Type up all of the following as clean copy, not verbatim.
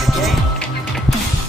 the game.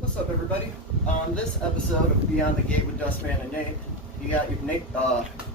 What's up, everybody? On this episode of Beyond the Gate with Dustman and Nate, you got your Nate,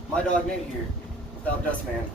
my dog Nate here, without Dustman.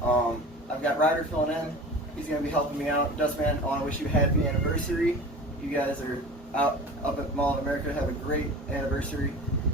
I've got Ryder filling in. He's going to be helping me out. Dustman, I want to wish you a happy anniversary. You guys are out up at Mall of America. Have a great anniversary.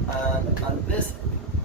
On this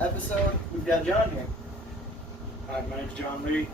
episode, we've got John here. Hi, my name's John Lee.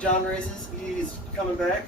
John races. He's coming back.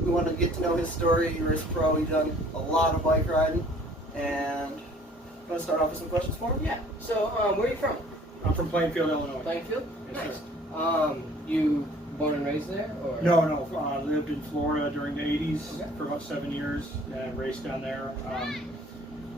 We want to get to know his story. He raced pro. He's done a lot of bike riding. And I'm going to start off with some questions for him. Yeah. So, where are you from? I'm from Plainfield, Illinois. Plainfield? Yes, Nice. You born and raised there, or? No, I lived in Florida during the 80s Okay. for about 7 years, and raced down there.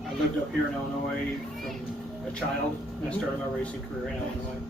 I lived up here in Illinois from a child. I started my racing career in Illinois.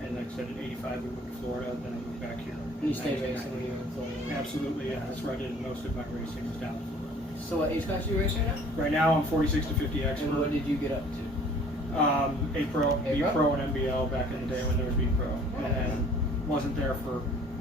And like I said, in 85 we moved to Florida, then I moved back here. You stayed racing when you were in Florida? Absolutely, yeah. That's where I did most of my racing was down in Florida. So what age class are you racing now? Right now I'm 46 to 50 expert. And what did you get up to? A Pro, B A-Pro? Pro and MBL back in the day when there was B Pro. And then wasn't there for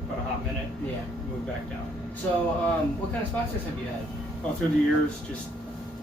about a hot minute. Yeah. Moved back down. So, what kind of sponsors have you had? Well, through the years, just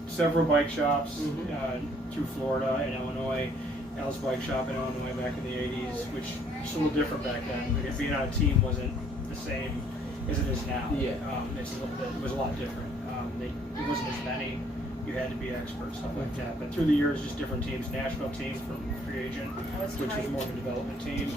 several bike shops Mhm. through Florida and Illinois. Al's Bike Shop in Illinois back in the 80s, which was a little different back then. Because being on a team wasn't the same as it is now. Yeah. It was a lot different. There wasn't as many. You had to be expert, stuff like that. But through the years, just different teams. National team from Free Agent, which was more of a development team.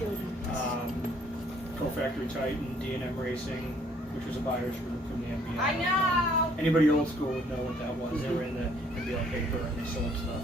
Pro Factory Titan, D&M Racing, which was a buyer's group from the NBA. I know. Anybody old school would know what that was. They were in the NBL paper and they sold stuff.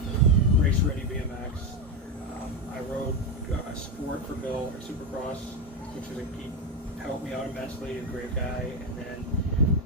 Race Ready BMX. I rode Sport for Bill, or Supercross, which was he helped me out immensely, a great guy. And then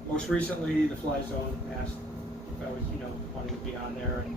most recently, the Fly Zone asked if I was, wanted to be on there. And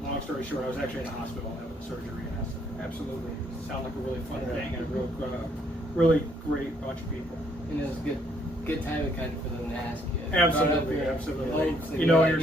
long story short, I was actually in the hospital having surgery, and I said, absolutely, it sounded like a really fun thing and a really great bunch of people. And it was good timing kind of for them to ask you. Absolutely. You're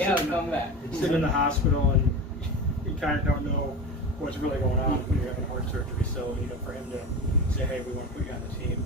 sitting in the hospital and you kind of don't know what's really going on when you're having heart surgery. So, for him to say, hey, we want to put you on the team,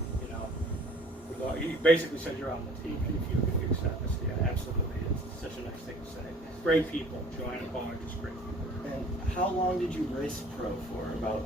he basically said you're on the team if you accept us. Yeah, absolutely. It's such a nice thing to say. Great people. Joanna and Paul are just great people. And how long did you race pro for? About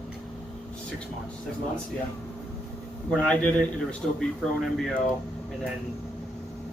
6 months. 6 months? Yeah. When I did it, it was still B Pro and MBL, and then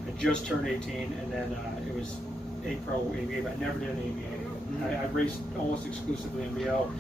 I just turned 18, and then it was A Pro, ABA, but I never did an ABA. I raced almost exclusively MBL.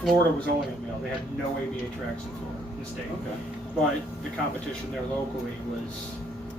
Florida was only MBL. They had no ABA tracks in Florida, in the state. Okay. But the competition there locally was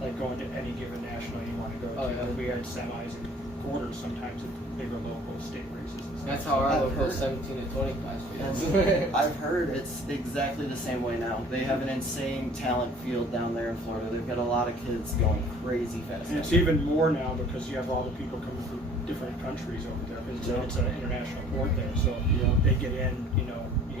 like going to any given national you want to go to. Oh, yeah. We had semis and quarters sometimes at bigger local state races. And stuff. That's how our I've local heard. 17 to 20 class And is. I've heard it's exactly the same way now. They have an insane talent field down there in Florida. They've got a lot of kids going crazy fast. And it's even more now because you have all the people coming from different countries over there. Because Yeah. it's an international port there, so Yeah. they get in. You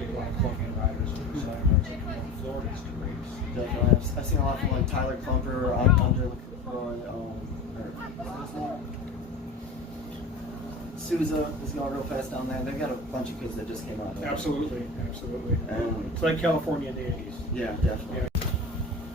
get a lot of Colombian riders who decide to come to Florida to race. Definitely. I've seen a lot from like Tyler Klumper, Andre LaCroix, Souza is going real fast down there. They've got a bunch of kids that just came out. Absolutely. And It's like California in the 80s. yeah, definitely.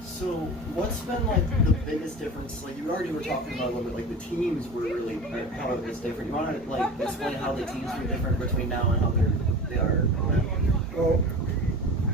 So, what's been like the biggest difference? Like you already were talking about a little bit, like the teams were really how it was different. You want to like explain how the teams were different between now and how they are now? Well,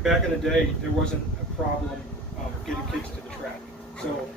back in the day, there wasn't a problem getting kids to the track. So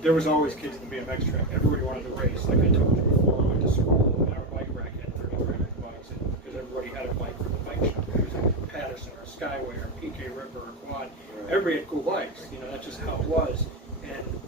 there was always kids at the BMX track. Everybody wanted to race. Like I told you before, I went to school and our bike rack had 30 private bikes, because everybody had a bike from the bike shop. It was a Patterson or a Skyway or a PK Ripper or a Quad. Everybody had cool bikes. That's just how it was. And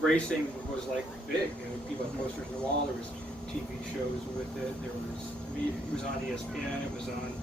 racing was like big. People had posters on the wall. There was TV shows with it. It was on ESPN. It was on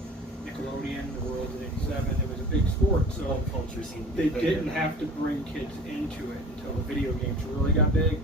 Nickelodeon, the World in '87. It was a big sport. So Culture scene. they didn't have to bring kids into it until the video games really got big.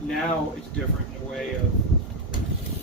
Now it's different in a way of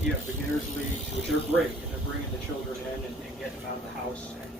you have beginners leagues, which are great, and they're bringing the children in and getting them out of the house and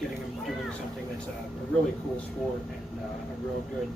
getting them doing something that's a really cool sport and a real good.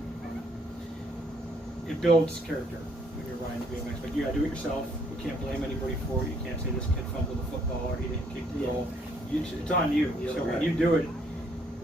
It builds character when you're riding BMX, but you gotta do it yourself. You can't blame anybody for it. You can't say this kid fumbled the football or he didn't kick the goal. it's on you. Yeah, So right. when you do it,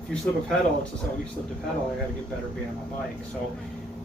if you slip a pedal, it's just, oh, you slipped a pedal, I got to get better being on my bike. So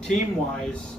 team-wise,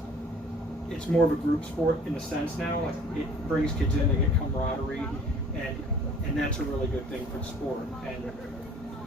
it's more of a group sport in a sense now. Like it brings kids in, they get camaraderie, and that's a really good thing for the sport. And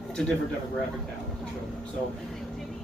it's a different demographic now with the children. So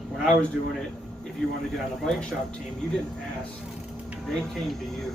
when I was doing it, if you wanted to get on a bike shop team, you didn't ask. They came to you,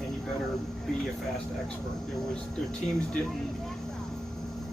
and you better be a fast expert. The teams didn't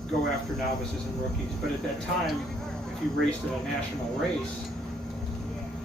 go after novices and rookies, but at that time, if you raced at a national race,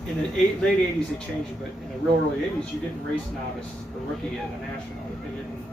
in the late 80s they changed it, but in the real early 80s you didn't race novice or rookie at a national. They didn't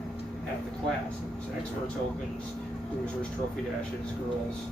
have the class. It was experts, opens, losers, trophy dashes, girls,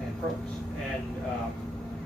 and pros. And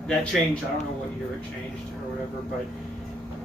that changed. I don't know what year it changed or whatever, but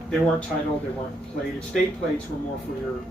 they weren't titled, they weren't plated. State plates were more for your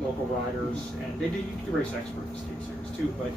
local riders, and you could race experts in state series too, but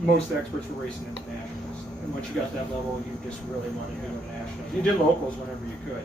most experts were racing at the nationals. And once you got that level, you just really wanted to go to nationals. You did locals whenever you could,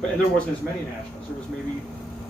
but there wasn't as many nationals. There was maybe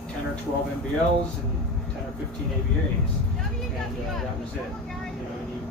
10 or 12 MBLs and 10 or 15 ABAs, and that was it. And you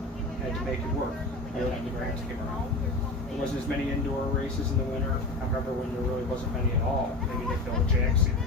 had to make it work by the time the grants came around. There wasn't as many indoor races in the winter. I remember when there really wasn't many at all. Maybe they built a Jack Series,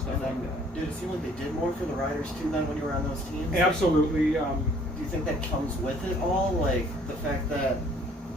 stuff like that. Did it seem like they did more for the riders too then when you were on those teams? Absolutely. Do you think that comes with it all? Like the fact that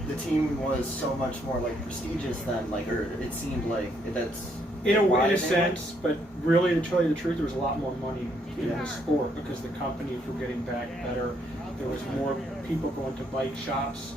the team was so much more like prestigious then, like, or it seemed like that's In why a they sense, but really, to tell you the truth, there was a lot more money in the sport because the companies were getting back better. There was more people going to bike shops.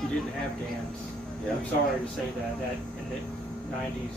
You didn't have Dan's. Yeah. I'm sorry to say that in the 90s.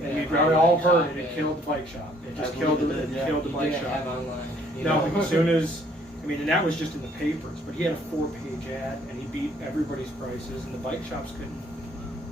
And we've all heard it killed the bike shop. It just killed the bike didn't shop. have online. No, as soon as, and that was just in the papers, but he had a 4-page ad and he beat everybody's prices and the bike shops couldn't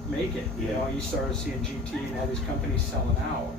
make it. You started seeing GT and all these companies selling out.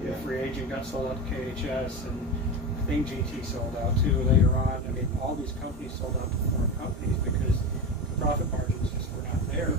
The free agent got sold out to KHS, and I think GT sold out too later on. All these companies sold out to foreign companies because the profit margins just were not there.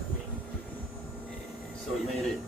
So it made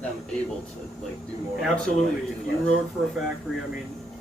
them able to like do more. Absolutely. Like, If you rode for a factory,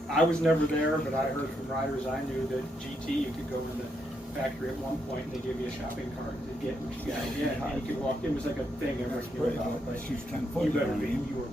I was never there, but I heard from riders I knew that GT, you could go in the factory at one point and they give you a shopping cart to get what you got to get, and you could walk. It was like a thing everybody knew about, but you better be. You were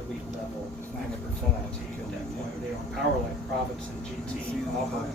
elite level expert for that team at that point. They were power like Province and GT, Auburn.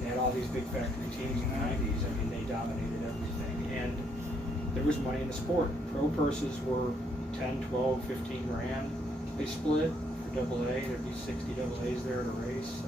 They had all these big factory teams in the 90s. They dominated everything, and there was money in the sport. Pro purses were 10, 12, 15 grand. They split for AA. There'd be 60 AAs there at a race.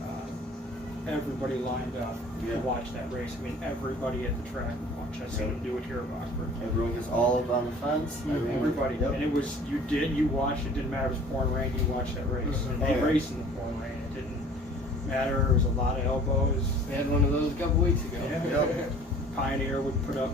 Everybody lined up to watch that race. Everybody at the track would watch. I seen them do it here at Rockford. Everyone gets olive on the fence. Everybody. Yep. And it was, you watched. It didn't matter if it was pouring rain, you watched that race. And they raced in the pouring rain. It didn't matter. There was a lot of elbows. We had one of those a couple weeks ago. Yeah. Pioneer would put up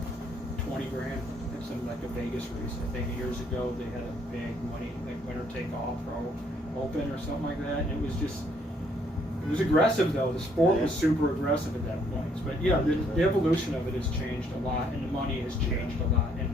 20 grand. It's in like a Vegas race. I think years ago they had a big money, like winner take all pro open or something like that. And it was aggressive though. The sport was super aggressive at that point. But yeah, the evolution of it has changed a lot, and the money has changed a lot in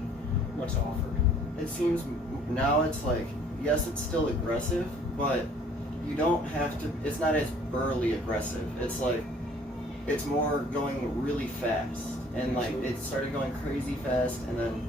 what's offered. It seems now it's like, yes, it's still aggressive, but you don't have to. It's not as burly aggressive. It's like it's more going really fast, and like it started going crazy fast, and then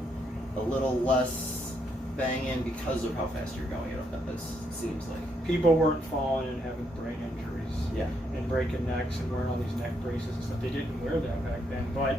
a little less banging because of how fast you're going. It seems like People weren't falling and having brain injuries. Yeah. And breaking necks and wearing all these neck braces and stuff. They didn't wear that back then, but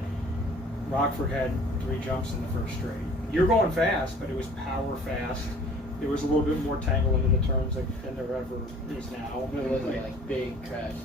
Rockford had 3 jumps in the first straight. You're going fast, but it was power fast. There was a little bit more tangling in the turns than there ever is now. It wasn't like big crashes.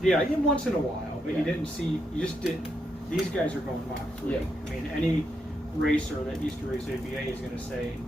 Yeah, once in a while, but you just didn't. These guys are going Mach 3. Yeah. Any racer that used to race ABA is going to say,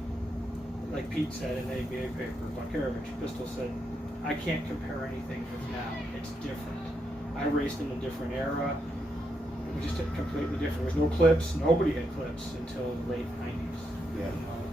like Pete said in the ABA paper, Buckarovich, Pistol said, I can't compare anything with now. It's different. I raced in a different era. It was just completely different. There was no clips. Nobody had clips until the late 90s. Yeah.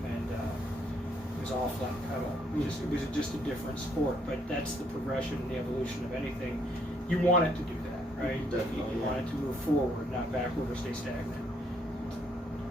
And it was all flat pedal. It was just a different sport. But that's the progression and the evolution of anything. You want it to do that, right? Definitely, You want it to move forward, not backward or stay stagnant.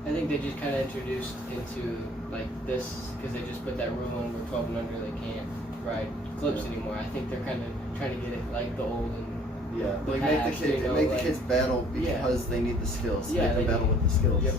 I think they just kind of introduced into like this because they just put that rule in where 12 and under they can't ride clips anymore. I think they're kind of trying to get it like the olden Yeah, the they make the past, kids, you they know, make like, the kids battle Yeah. because they need the skills. Yeah, they they can battle need- with the skills. Yep.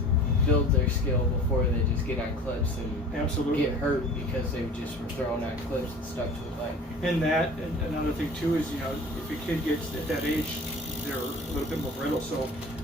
build their skill before they just get on cliffs and Absolutely. get hurt because they just were thrown on cliffs and stuck to a bike. And that, and another thing too is, you know, if a kid gets at that age, they're a little bit more brittle. So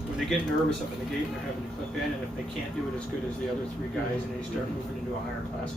when they get nervous up in the gate and they're having to clip in, and if they can't do it as good as the other three guys, and they start moving into a higher class,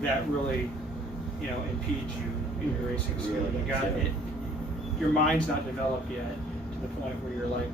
that really, you know, impedes you in your racing skill. Yeah, You got yeah. it. Your mind's not developed yet to the point where you're like,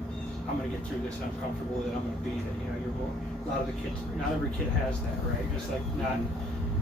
I'm going to get through this. I'm comfortable with it. I'm going to beat it. You know, a lot of the kids, not every kid has that, right? Just like not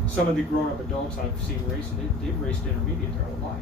some of the grown-up adults I've seen racing, they've raced intermediate their whole life.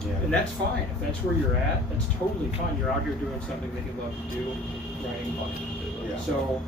Yeah. And that's fine. If that's where you're at, that's totally fine. You're out here doing something that you love to do, riding bikes. Yeah. So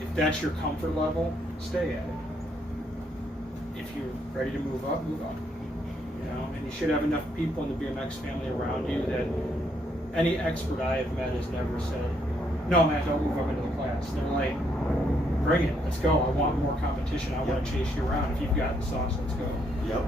if that's your comfort level, stay at it. If you're ready to move up, move up. You know, and you should have enough people in the BMX family around you that any expert I have met has never said, no, man, don't move up into the class. They're like, bring it, let's go. I want more competition. I want to chase you around. If you've got the sauce, let's go. Yep.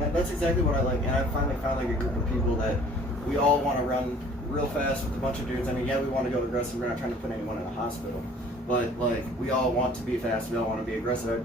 Yeah, that's exactly what I like. And I finally found like a group of people that we all want to run real fast with a bunch of dudes. I mean, yeah, we want to go aggressive. We're not trying to put anyone in a hospital. But like, we all want to be fast. We all want to be aggressive.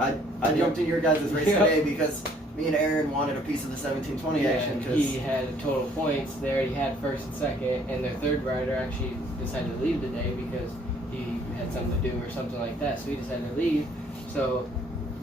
I jumped in your guys' race today because me and Aaron wanted a piece of the 1720 action. And Cause he had total points there. He had first and second, and their third rider actually decided to leave today because he had something to do or something like that. So he decided to leave. So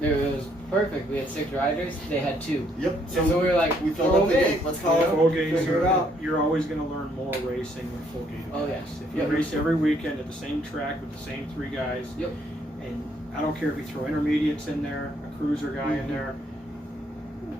it was perfect. We had 6 riders. They had 2. Yep. So we were like, we filled throw up the them in. gate. Let's call it. Full gates Figure it out. you're always going to learn more racing with full gate Oh, events. yeah. If you Yep. race every weekend at the same track with the same 3 guys, Yep. and I don't care if you throw intermediates in there, a cruiser guy in there.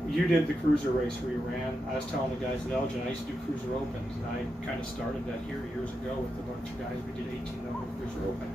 You did the cruiser race where you ran. I was telling the guys at Elgin, I used to do cruiser opens, and I kind of started that here years ago with a bunch of guys. We did 18 number cruiser open,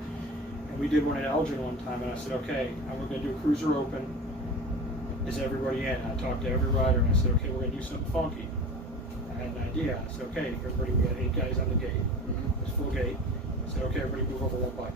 and we did one at Elgin one time. And I said, okay, we're going to do a cruiser open. Is everybody in? I talked to every rider, and I said, okay, we're going to do something funky. I had an idea. I said, okay, everybody, we got 8 guys on the gate. It's full gate. I said, okay, everybody move over one bike.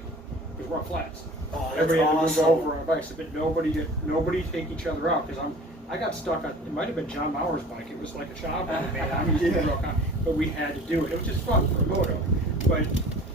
Because we're on flats. Oh, that's Everybody had to awesome. move over on bikes, but nobody take each other out because I got stuck on. It might have been John Mauer's bike. It was like a child bike, man. I'm used to broke on, but we had to do it. It was just fun for a moto. But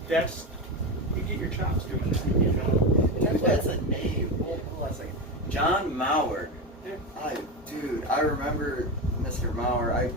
that's you get your chops doing that. You know, and That's a name. Hold on a second. John Mauer. Yeah. Dude, I remember Mr. Mauer.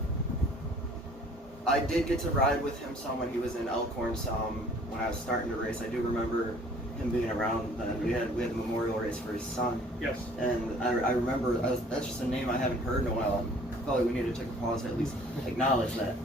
I did get to ride with him some when he was in Elkhorn some when I was starting to race. I do remember him being around then. We had a memorial race for his son. Yes. And I remember that's just a name I haven't heard in a while. Probably we need to take a pause to at least acknowledge that.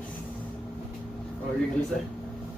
What were you gonna say?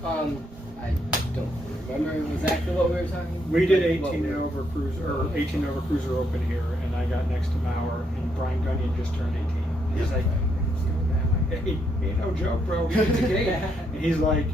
I don't remember exactly what we were talking. We did What 18 we- over cruiser open here, and I got next to Mauer, and Brian Gunyon just turned 18. He's like, let's go, man. I'm like, hey, ain't no joke, bro. We hit the gate. And he's like,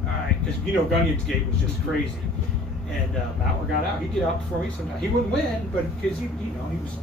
all right, because Gunyon's gate was just crazy. And Mauer got out. He'd get out before me sometimes. He wouldn't win, but because he was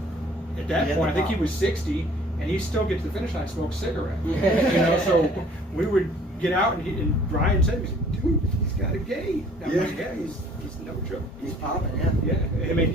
at that point, I think he was 60, and he'd still get to the finish line and smoke a cigarette. So we would get out, and Brian said, dude, he's got a gate. I'm like, yeah, he's no joke. He's popping, yeah. Yeah, I mean,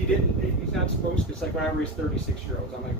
he's not supposed to. It's like when I race 36-year-olds. I'm like,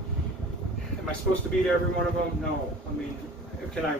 am I supposed to beat every one of them? No. I mean, can I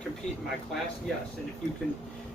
compete in my class? Yes. And if you can,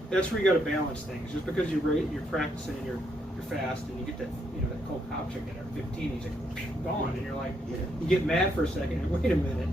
that's where you got to balance things. Just because you're practicing and you're fast and you get that that cold cop chick in there at 15, he's like gone, and you're like, you get mad for a second. And wait a minute.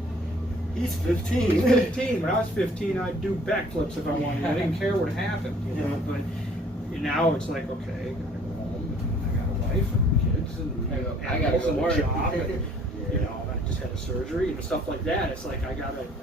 He's 15. He's 15. When I was 15, I'd do backflips if I wanted. I didn't care what happened, But now it's like, okay, I gotta go home. And I got a wife and kids and I gotta go and work. a job. And, I just had a surgery and stuff like that. It's like I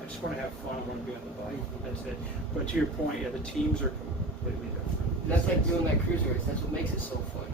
just want to have fun. I want to be on the bike. That's it. But to your point, the teams are completely different. That's like doing that cruiser race. That's what makes it so fun,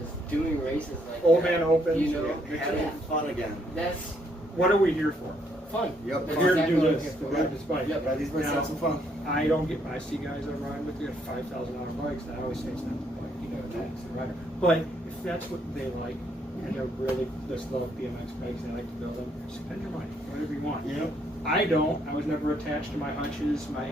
is doing races like Old that. man opens. Having fun again. That's What are we here for? fun. Yep. That's We're here to exactly do what I'm this. here To for. ride this bike. Yep. Ride these bikes, have some fun. I see guys I ride with, they got $5,000 bikes, and I always say it's not the bike, that's the rider. But if that's what they like, and they're really just love BMX bikes, and they like to build them, spend your money, whatever you want. Yep. I don't. I was never attached to my hunches, my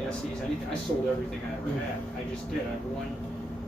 SEs, anything. I sold everything I ever had. I just did. I've won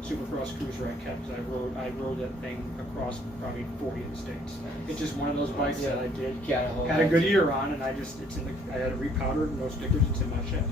Supercross cruiser I kept. I rode that thing across probably 40 of the states. It's just one of those bikes that I did. Had a good year on, and I had it repowdered, no stickers. It's in my shed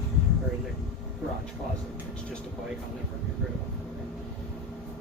or in the garage closet. It's just a bike I'll never get rid of.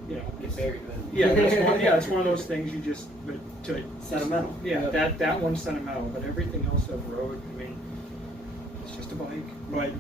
You know, It's very good. it's one of those things you just Sentimental. Yeah, that one's sentimental, but everything else I've rode, I mean, it's just a bike, but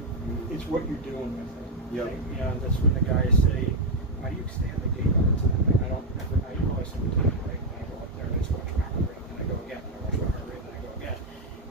it's what you're doing with it. Yep. You know, that's when the guys say, "Why do you stay on the gate all the time?" Like, I always have to take a break. I go up there and I just watch my heart rate, and I go again. And I watch my heart rate, and I go again.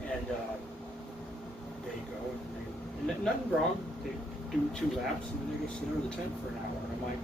And they go, and nothing wrong. They do 2 laps, and then they go sit under the tent for an hour. And I'm like,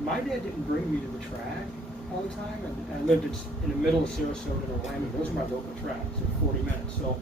my dad didn't bring me to the track all the time, and I lived in the middle of Sarasota and Orlando. Those are my local tracks, at 40 minutes. So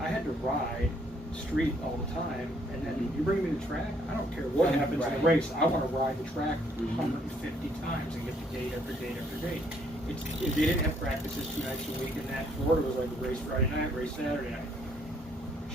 I had to ride street all the time, and then you bring me to the track, I don't care what happens in the race. I want to ride the track 150 times and get to date after date after date. If they didn't have practices 2 nights a week, in that Florida was like a race Friday night, race Saturday night.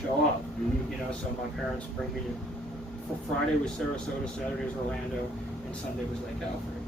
Show up, you know. So my parents bring me to. For Friday was Sarasota, Saturday was Orlando, and Sunday was Lake Alfred.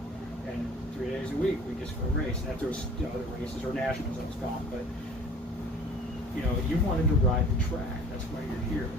And 3 days a week we just go race. And if there was other races or nationals, I was gone. But you know, you wanted to ride the track. That's why you're here.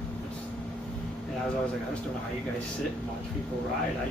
And I was always like, I just don't know how you guys sit and watch people ride. I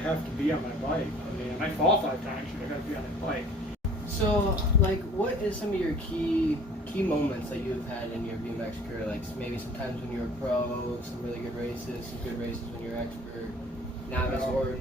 have to be on my bike. I mean, I might fall 5 times, but I got to be on that bike. So, like, what is some of your key moments that you've had in your BMX career? Like, maybe sometimes when you were pro, some really good races, some good races when you were expert, novice, or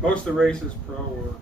most of the races pro were,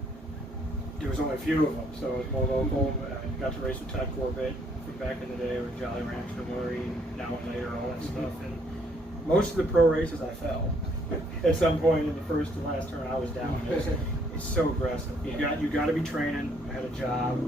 there was only a few of them, so it was more local. I got to race with Todd Corbett from back in the day, or Jolly Rancher, Murray, now and later, all that stuff. And most of the pro races I fell. At some point in the first to last turn, I was down. It's so aggressive. You got to be training. I had a job,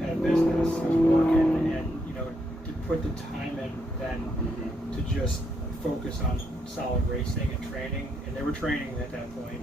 had a business, I was working, and you know, to put the time in then to just focus on solid racing and training. And they were training at that point.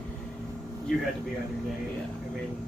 You had to be on your game. Yeah. I mean,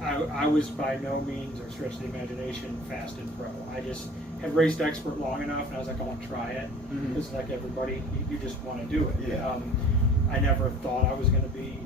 I was by no means, or stretch of the imagination, fast and pro. I just had raced expert long enough, and I was like, I want to try it. Because like everybody, you just want to do it. Yeah. I never thought I was going to be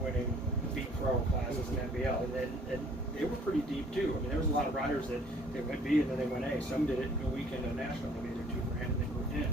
winning the B Pro classes in NBL, and they were pretty deep too. I mean, there was a lot of riders that they went B and then they went A. Some did it in a weekend of national, they made their 2 grand and they moved in.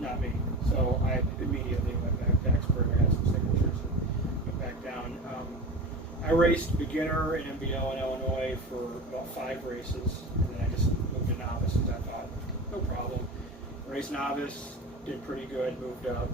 Not me. So I immediately went back to expert. I had some signatures and went back down. I raced beginner in NBL in Illinois for about 5 races, and then I just moved to novices. I thought, no problem. Raced novice, did pretty good, moved up,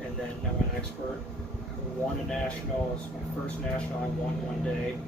and then I went expert. I won a national. It was my first national. I won one day,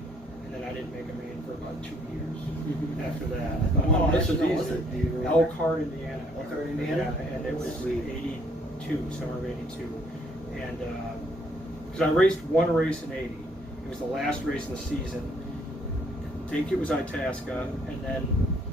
and then I didn't make a main for about 2 years. After that, I thought, oh, this is easy. Elkhart, Indiana. Elkhart, Indiana? Yeah, and it was Sweet. 82, summer of 82. And because I raced one race in 80. It was the last race of the season. I think it was Itasca, and then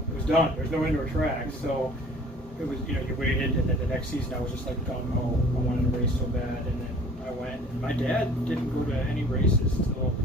it was done. There's no indoor track, so it was, you know, you waited, and then the next season I was just like gung ho. I wanted to race so bad, and then I went. And my dad didn't go to any races till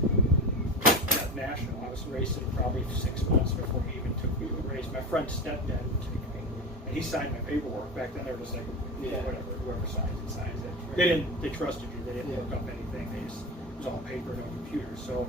that national. I was racing probably 6 months before he even took me to a race. My friend's stepdad would take me, and he signed my paperwork. Back then they were just like, yeah, whatever, whoever signs it, signs it. They trusted you. They didn't look up anything. It was all paper, no computer. So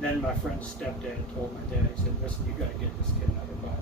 then my friend's stepdad told my dad, he said, listen, you got to get this kid another bike.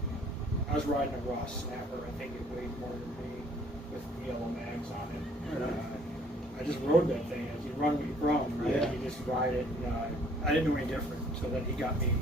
I was riding a Ross Snapper. I think it weighed more than me, with yellow mags on it. I just rode that thing. As you run what you run, right? Yeah. You just ride it. And, I didn't know any different. So then he got me.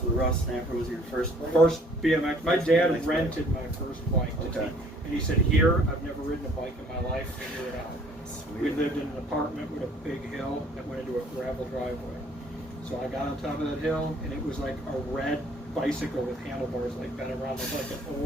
So the Ross Snapper was your first bike? First BMX. My dad BMX rented my first bike to Okay. me. And he said, here, I've never ridden a bike in my life. Figure it out. Sweet. We lived in an apartment with a big hill that went into a gravel driveway. So I got on top of that hill, and it was like a red bicycle with handlebars like bent around.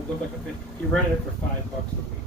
Looked like a 50. He rented it for $5 a week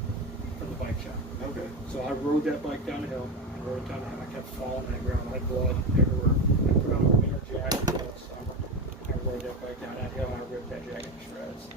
from the bike shop. Okay. So I rode that bike down the hill. I rode it down the hill. I kept falling on the ground. I had blood everywhere. I put on a winter jacket all summer. I rode that bike down that hill. I ripped that jacket to shreds.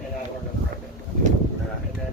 And I learned how to ride that bike. And then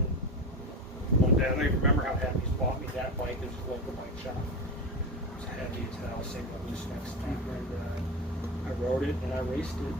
one day, I don't even remember how happy he bought me that bike. It was a local bike shop. It was heavy as hell, single loose next to me. And I rode it and I raced it.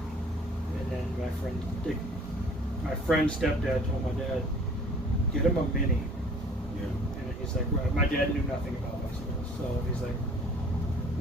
And then my friend's stepdad told my dad, get him a mini. Yeah. And he he's like, well, my dad knew nothing about bicycles, so he's like,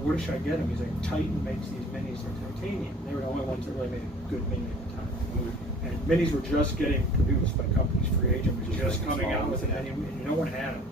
what should I get him? He's like, Titan makes these minis in titanium. They were the only ones that really made a good mini at the time. And minis were just getting produced by companies. Free Agent was just coming out with it, and no one had them.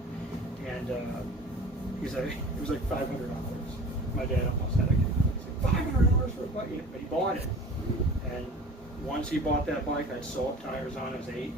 And he's like, it was like $500. My dad almost had a kid. He's like, $500 for a bike, but he bought it. And once he bought that bike, I had sew-up tires on. I was 8.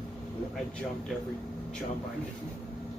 I jumped every jump I could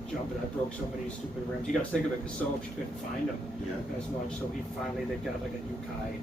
jump, and I broke so many stupid rims. You got to think of it, because sew-ups, you couldn't find them as much. So they got like a Yukai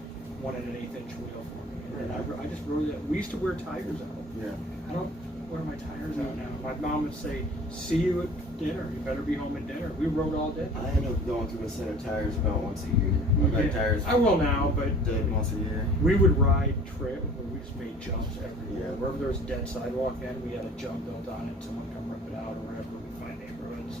1 1/8 inch wheel for me. And I just rode it. We used to wear tires out. Yeah. I don't wear my tires out now. My mom would say, see you at dinner. You better be home at dinner. We rode all day. I end up going through a set of tires about once a year. My bike tires. I will now, but dead once a year. we would ride trail where we just made jumps everywhere. Yeah. Wherever there was dead sidewalk in, we had a jump built on it. Someone come rip it out, or wherever we find neighborhoods.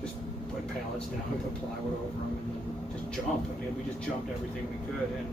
Just put pallets down, put plywood over them, and then just jump. I mean, we just jumped everything we could, and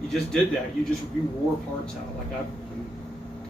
you just did that. You wore parts out. Like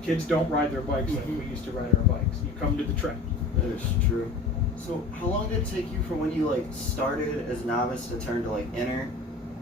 kids don't ride their bikes like we used to ride our bikes. You come to the track. That is true. So how long did it take you from when you like started as novice to turn to like inner,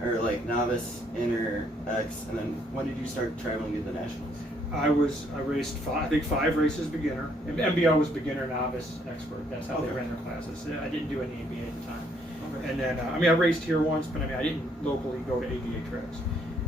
or like novice, inner, X, and then when did you start traveling to the nationals? I raced 5 races beginner. MBO was beginner, novice, expert. That's how they ran their classes. I didn't do any ABA at the time. Okay. And then I raced here once, but I didn't locally go to ABA tracks.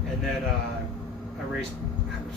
And then I raced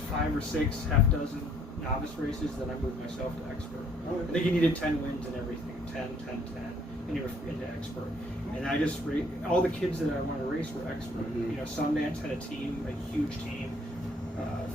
5 or 6, half dozen novice races. Then I moved myself to expert. I think you needed 10 wins and everything, 10, 10, 10, and you were into expert. And I just all the kids that I wanted to race were expert. You know, Sundance had a team, a huge team.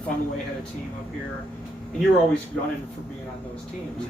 Funway had a team up here, and you were always gunning for being on those teams.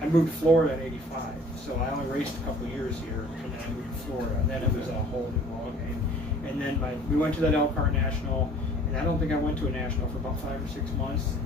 I moved to Florida in '85, so I only raced a couple years here, and then I moved to Florida, and then it was a whole new ball game. And then we went to that Elkhart National, and I don't think I went to a national for about 5 or 6 months.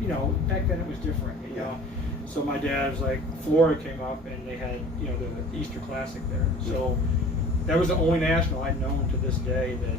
You know, back then it was different. You know, so my dad was like, Florida came up, and they had the Easter Classic there. So that was the only national I'd known to this day that.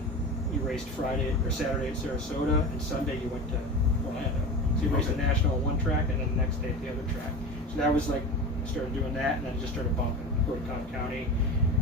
You raced Friday or Saturday at Sarasota, and Sunday you went to Orlando. So you raced a national at one track, and then the next day at the other track. So that was like, I started doing that, and then I just started bumping. Go to Cobb County,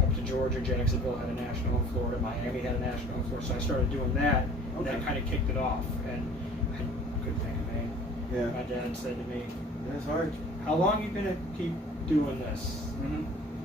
up to Georgia, Jacksonville had a national in Florida, Miami had a national in Florida. So I started doing that, and that kind of kicked it off. And I couldn't think of a name. Yeah. My dad said to me, "That's hard. How long are you gonna keep doing this?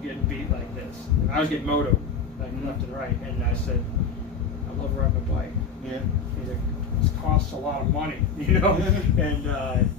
Getting beat like this?" And I was getting motoed, like left and right, and I said, I love riding a bike. Yeah. He's like, this costs a lot of money, you know? And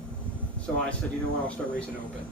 so I said, you know what, I'll start racing open.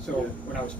So when I was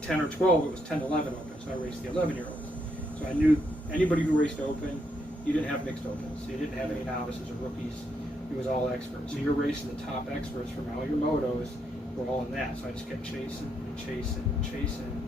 10 or 12, it was 10 to 11 open, so I raced the 11-year-olds. So I knew anybody who raced open, you didn't have mixed opens. You didn't have any novices or rookies. It was all experts. So you're racing the top experts from all your motos. We're all in that. So I just kept chasing and chasing and chasing.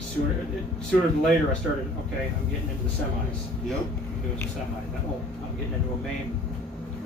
Sooner than later, I started, I'm getting into the semis. Yep. Doing some semis. I'm getting into a main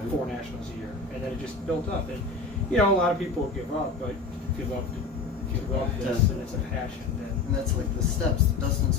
4 nationals a year. And then it just built up. And, a lot of people give up, but if you love this and it's a passion, then... And that's like the steps. Dustin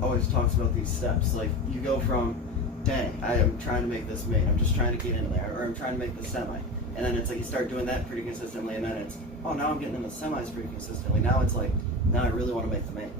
always talks about these steps. Like, you go from, dang, I am trying to make this main. I'm just trying to get into there. Or I'm trying to make the semi. And then it's like you start doing that pretty consistently, and then it's, now I'm getting in the semis pretty consistently. Now it's like, now I really want to make the main.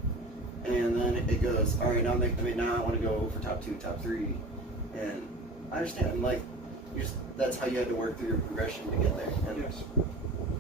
And then it goes, all right, now I'm making the main. Now I want to go for top 2, top 3. And I understand, like, that's how you had to work through your progression to get there. And yes.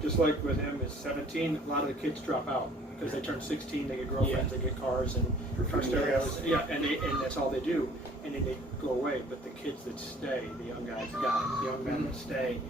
Just like with him, at 17, a lot of the kids drop out because they turn 16, they get girlfriends, they get cars, and car stereos. Yeah, and that's all they do. And then they go away. But the kids that stay, the young guys the young men that stay,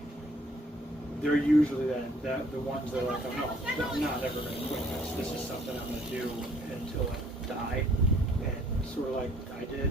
they're usually the ones that are like, I'm not ever going to quit this. This is something I'm going to do until I die. And sort of like I did,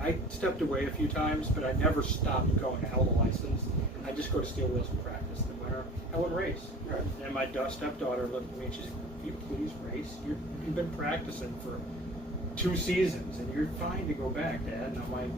I stepped away a few times, but I never stopped going. I held a license. I just go to steel wheels and practice. The winter, I wouldn't race. Right. And my stepdaughter looked at me and she said, "Can you please race? You've been practicing for 2 seasons, and you're fine to go back, Dad." And I'm like,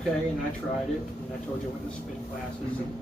okay. And I tried it, and I told you I went to spin classes, and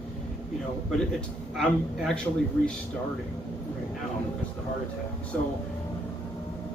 but I'm actually restarting right now because of the heart attack. So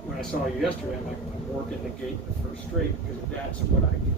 when I saw you yesterday, I'm like, I'm working the gate the first straight because that's what I can do.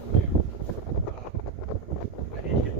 I need to get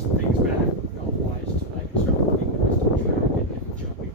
some things back health-wise so I can start working the rest of the track and jumping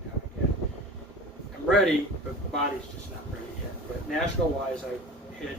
ready, but the body's just not ready yet. But national-wise, I hit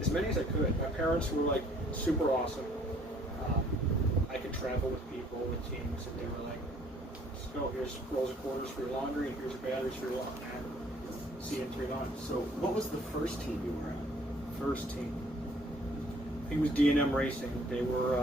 as many as I could. My parents were like super awesome. I could travel with people, with teams, and they were like, let's go. Here's rolls of quarters for your laundry, and here's your batteries for your laundry. See you in 3 months. So what was the first team you were on? First team. I think it was D&M Racing. They were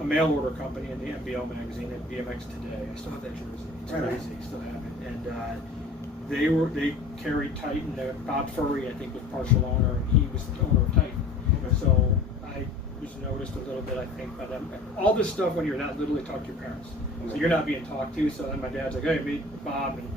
a mail order company in the MBL magazine at BMX Today. I still have that jersey. It's crazy. I still have it. And they carried Titan. Bob Furry, I think, was partial owner, and he was the owner of Titan. So I was noticed a little bit, I think, by them. All this stuff when you're not literally talking to your parents. So you're not being talked to. So then my dad's like, hey, meet Bob, and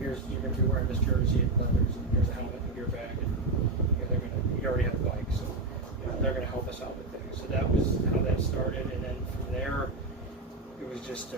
you're going to be wearing this jersey and leathers, and here's a helmet and a gear bag, and he already had a bike, so they're going to help us out with things. So that was how that started, and then from there, it was just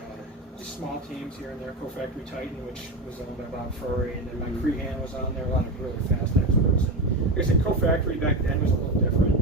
small teams here and there. Co-Factory Titan, which was owned by Bob Furry, and then my Crehan was on there, a lot of really fast experts. And like I said, Co-Factory back then was a little different.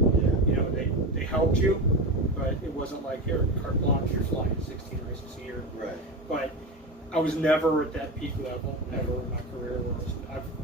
You know, they helped you, but it wasn't like, here, carte blanche, you're flying 16 races a year. Right. But I was never at that peak level, never in my career.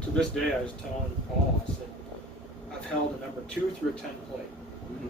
To this day, I was telling Paul, I said, I've held a number 2 through a 10 plate. Mm-hmm.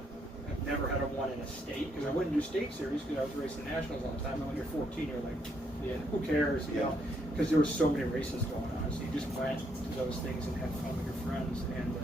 I've never had a 1 in a state, because I wouldn't do state series because I was racing nationals all the time. And when you're 14, you're like, yeah, who cares, you know? Because there were so many races going on. So you just went to those things and had fun with your friends. And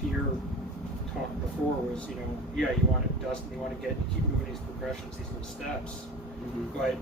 to your talk before was, you know, yeah, you want to, Dustin, you want to keep moving these progressions, these little steps. Mm-hmm. But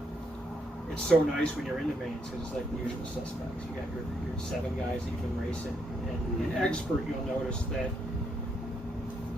it's so nice when you're in the mains because it's like the usual suspects. You got your 7 guys that you've been racing. And an expert, you'll notice that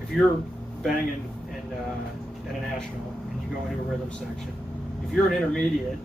if you're banging at a national and you go into a rhythm section, if you're an intermediate,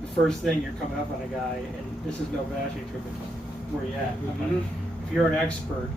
the first thing you're coming up on a guy, and this is no bashing to where you at. Mm-hmm. If you're an expert,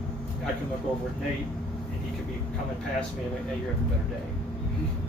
I can look over at Nate and he could be coming past me and like, hey, you're having a better day.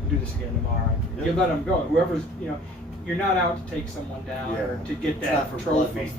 We'll do this again tomorrow. Yep. You let him go. Whoever's, you know, you're not out to take someone down or to get that trophy.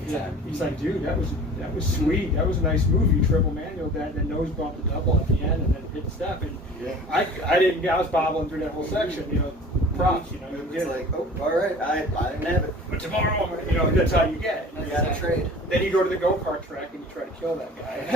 It's like, dude, that was sweet. That was a nice move. You triple manual that, then nose bumped the double at the end, and then hit the step. And I was bobbling through that whole section. You know, props. You know, it's like, oh, all right, I didn't have it. But tomorrow, you know, that's how you get it. You got to trade. Then you go to the go-kart track and you try to kill that guy.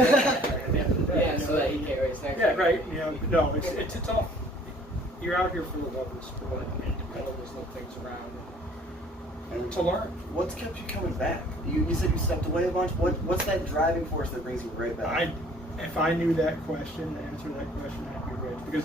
So that he can't race next. Yeah, right. You know, no, it's tough. You're out here for the love of the sport and to pedal those little things around. And to learn. What's kept you coming back? You said you stepped away a bunch. What's that driving force that brings you right back? If I knew that question, the answer to that question, I'd be rich. Because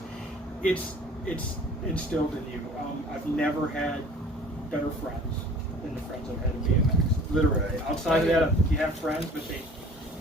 it's instilled in you. I've never had better friends than the friends I've had in BMX. Literally. Outside of that, you have friends, but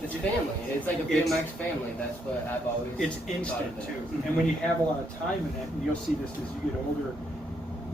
it's family. It's like a BMX family. That's what I've always. It's instant too. Mm-hmm. And when you have a lot of time in it, and you'll see this as you get older,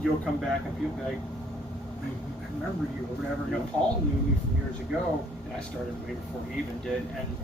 you'll come back and people be like, I remember you or whatever. You know, Paul knew me from years ago, and I started way before he even did. And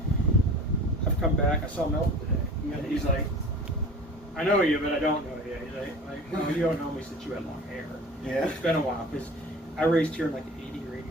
I've come back. I saw Milton today, and he's like, I know you, but I don't know you. He's like no, you don't know me since you had long hair. Yeah. It's been a while because I raced here in like 80 or 81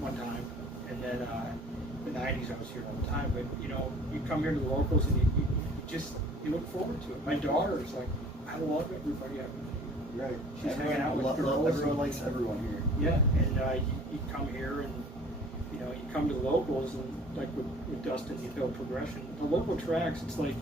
one time, and then the 90s I was here all the time. But you know, you come here to the locals and you look forward to it. My daughter is like, I love everybody I've met. Right. She's hanging out with girls. Everyone likes everyone here. Yeah, and you come here and you know you come to the locals and like with Dustin, you build progression. The local tracks, it's like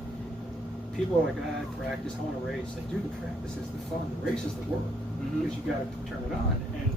people are like, practice, I want to race. Like, dude, the practice is the fun. The race is the work because you got to turn it on. And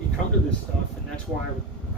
you come to this stuff, and that's why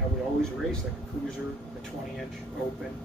I would always race like a cruiser, a 20-inch open,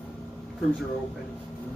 cruiser open,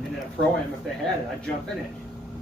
and then a pro-am if they had it. I'd jump in it.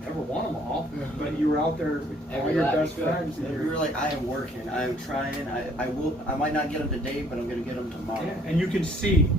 Never won them all, but you were out there with all your best friends. And you were like, I am working, I am trying, I might not get them today, but I'm going to get them tomorrow. Yeah, and you can see,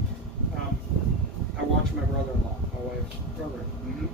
I watch my brother-in-law, my wife's brother. Mm-hmm.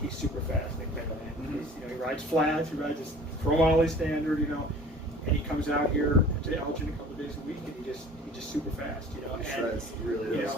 He's super fast. He rides flats, he rides his Pro Ollie standard, you know, and he comes out here to Elgin a couple of days a week, and he's just super fast, you know. He shreds, he really does.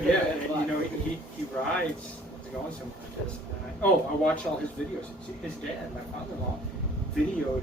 Yeah, and you know, he rides going somewhere like this. I watched all his videos. His dad, my father-in-law, videoed,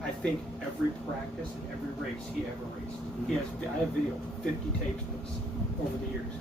I think, every practice and every race he ever raced. I have video, 50 tapes of this over the years.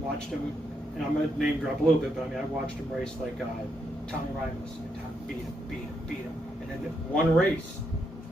Watched him, and I'm going to name drop a little bit, but I mean, I watched him race like Tommy Rimas, and Tommy beat him. And then one race,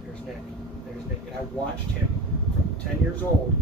there's Nick. And I watched him from 10 years old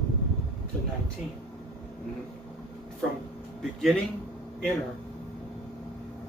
to 19. Mhm. From beginning inner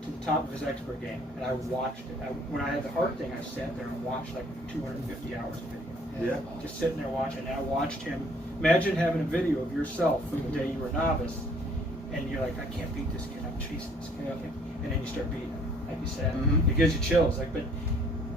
to the top of his expert game. And I watched it. When I had the heart thing, I sat there and watched like 250 hours of video. Yeah. Just sitting there watching. And I watched him. Imagine having a video of yourself from the day you were a novice, and you're like, I can't beat this kid. I'm chasing this kid. And then you start beating him, like you said. Mhm. It gives you chills. Like, but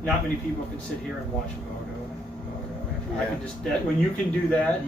not many people can sit here and watch moto. I Yeah. can just when you can do that,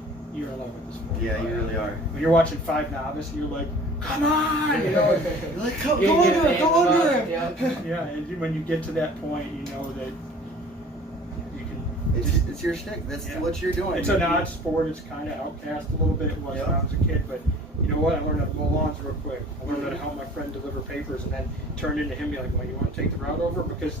you're in love with the sport. Yeah, you really are. When you're watching 5 novice, you're like, come on, you know. You're like, go under him, go under him. Yeah, and when you get to that point, you know that you can. It's your shtick. That's what you're doing. It's an odd sport. It's kind of outcast a little bit. It was when I was a kid, but you know what? I learned how to mow lawns real quick. I learned how to help my friend deliver papers, and then turned into him being like, well, you want to take the route over? Because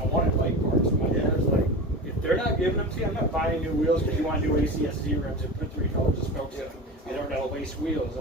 I wanted bike parts. My dad's like, if they're not giving them to you, I'm not buying new wheels because you want new ACSZ rims and put $3 of spokes in them. I learned how to lace wheels.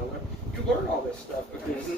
You learn all this stuff because,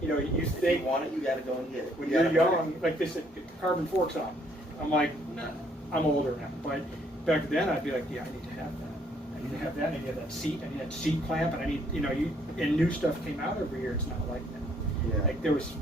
you know, you If think you want it, you got to go and get it. when you're young, like they said, get the carbon forks on. I'm like, nah, I'm older now. But back then, I'd be like, yeah, I need to have that. I need to have that. I need to have that seat. I need that seat clamp. And I need, you know, and new stuff came out every year. It's not like that. Yeah. Like there was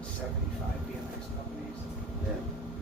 75 BMX companies. Yeah.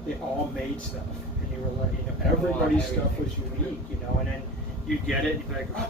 They all made stuff. And you were like, you know, everybody's stuff was unique, you know, and then you'd get it and you'd be like, oh,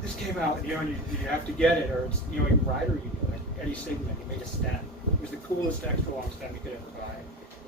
this came out, and, you know, and you have to get it, or it's, you know, a Ryder you do, like Eddie Sigmund, he made a stem. It was the coolest extra long stem you could ever buy.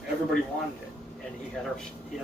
Everybody wanted it, and he had a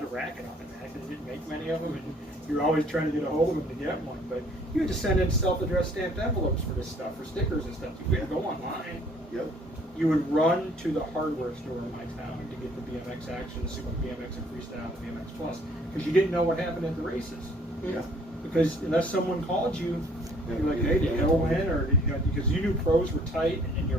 racket on it, and he didn't make many of them, and you were always trying to get a hold of them to get one, but you had to send in self-addressed stamped envelopes for this stuff, for stickers and stuff. You couldn't go online. Yep. You would run to the hardware store in my town to get the BMX Action, the Super BMX and Freestyle, the BMX Plus, because you didn't know what happened at the races. Yeah. Because unless someone called you, you're like, hey, did Hill win? Or, you know, because you knew pros were tight in your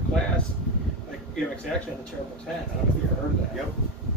class, like BMX Action had the Terrible 10. I don't know if you ever heard of that. Yep.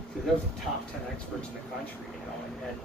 Because that was the top 10 experts in the country, you know. And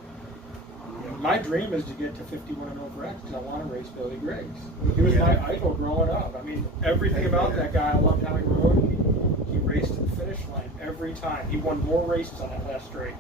you know, my dream is to get to 51 and over X because I want to race Billy Griggs. He was my idol growing up. I mean, everything about that guy, I loved how he rode. He raced to the finish line every time. He won more races on that last straight.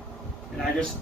And I just,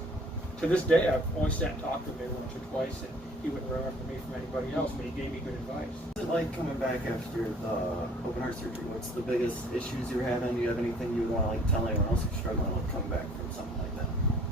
to this day, I've only sat and talked to him maybe once or twice, and he wouldn't remember me from anybody else, but he gave me good advice. What's it like coming back after the open heart surgery? What's the biggest issues you were having? Do you have anything you would want to like tell anyone else who's struggling with coming back from something like that?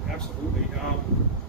Absolutely.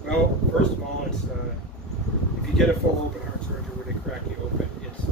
Well, first of all, it's if you get a full open heart surgery where they crack you open, it's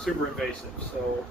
super invasive. So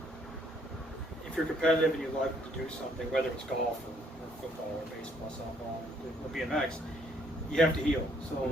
if you're competitive and you like to do something, whether it's golf or football or baseball, softball or BMX, you have to heal. So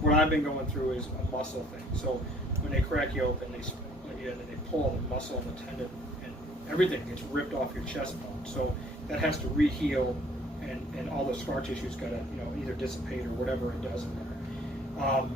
what I've been going through is a muscle thing. So when they crack you open, they pull the muscle and the tendon, and everything gets ripped off your chest bone. So that has to re-heal, and all the scar tissue's got to, you know, either dissipate or whatever it does in there.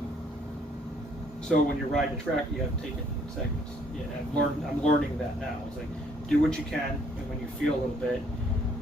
So when you're riding a track, you have to take it in segments. Yeah, and I'm learning that now. It's like, do what you can, and when you feel a little bit,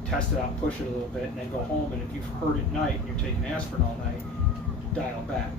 test it out, push it a little bit, and then go home. And if you've hurt at night and you're taking aspirin all night, dial back.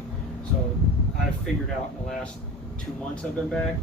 So I've figured out in the last 2 months I've been back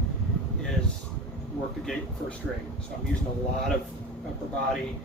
is work the gait first straight. So I'm using a lot of upper body,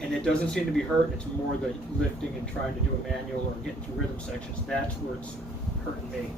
and it doesn't seem to be hurt. It's more the lifting and trying to do a manual or getting through rhythm sections. That's where it's hurting me.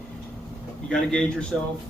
You got to gauge yourself.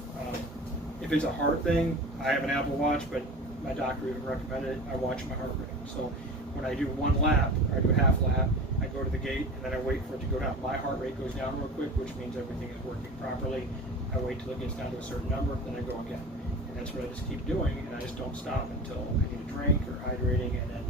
If it's a heart thing, I have an Apple Watch, but my doctor even recommended it. I watch my heart rate. So when I do one lap, or I do a half lap, I go to the gate and then I wait for it to go down. My heart rate goes down real quick, which means everything is working properly. I wait till it gets down to a certain number, then I go again. And that's what I just keep doing, and I just don't stop until I need a drink or hydrating, and then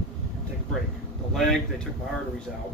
take a break. The leg, they took my arteries out.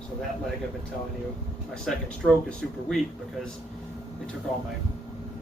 So that leg, I've been telling you, my second stroke is super weak because they took all my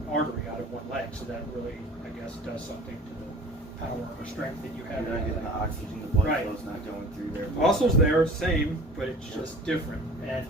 artery out of one leg. So that really, I guess, does something to the power or strength that you have. You're not getting the oxygen, the blood Right. flow's not going through there. Muscles there, same, but it's just different. And,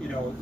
you know,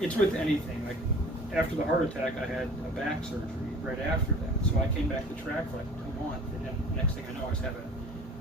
it's with anything. Like, after the heart attack, I had a back surgery right after that. So I came back to track for like a month, and then the next thing I know, I was having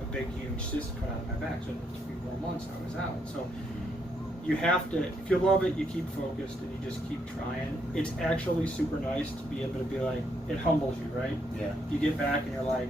a big, huge cyst cut out of my back. So in 3 more months, I was out. So you have to, if you love it, you keep focused and you just keep trying. It's actually super nice to be able to be like, it humbles you, right? Yeah. You get back and you're like,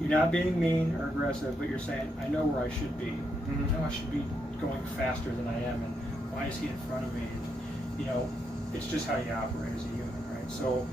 you're not being mean or aggressive, but you're saying, I know where I should be. I know I should be going faster than I am, and why is he in front of me? And, you know, it's just how you operate as a human, right? So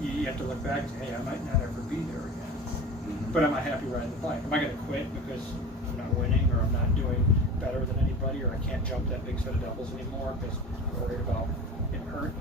you have to look back and say, hey, I might not ever be there again, but am I happy riding the bike? Am I going to quit because I'm not winning, or I'm not doing better than anybody, or I can't jump that big set of doubles anymore because I'm worried about getting hurt?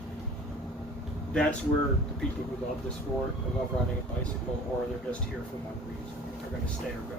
That's where the people who love this sport, or love riding a bicycle, or they're just here for one reason, they're going to stay or go.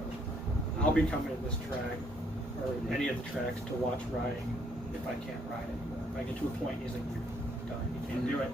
I'll be coming to this track, or any of the tracks, to watch riding if I can't ride anymore. If I get to a point and he's like, you're done, you can't do it,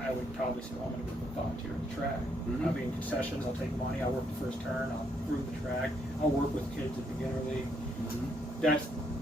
I would probably say, well, I'm going to go volunteer at the track. I'll be in concessions, I'll take money, I'll work the first turn, I'll prove the track, I'll work with kids at beginner league.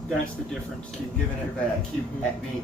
That's the difference. Keep giving it back. Keep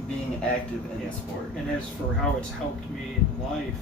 being active in the sport. And as for how it's helped me in life,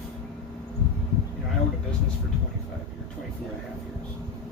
you know, I owned a business for 24 and a half years.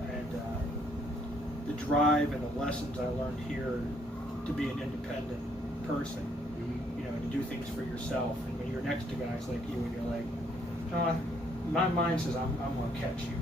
And the drive and the lessons I learned here to be an independent person, you know, to do things for yourself. And when you're next to guys like you and you're like, my mind says I'm going to catch you.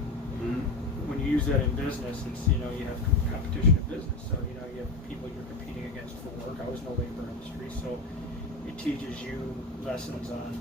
When you use that in business, it's, you know, you have competition in business. So, you know, you have people you're competing against for work. I was in the labor industry, so it teaches you lessons on,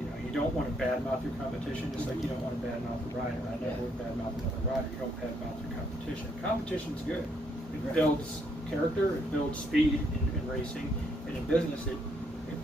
you know, you don't want to badmouth your competition, just like you don't want to badmouth a rider. I never would badmouth another rider. You don't badmouth your competition. Competition's good. It builds character, it builds speed in racing, and in business, it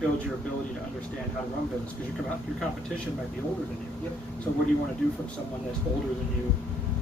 builds your ability to understand how to run business, because your competition might be older than you. So what do you want to do from someone that's older than you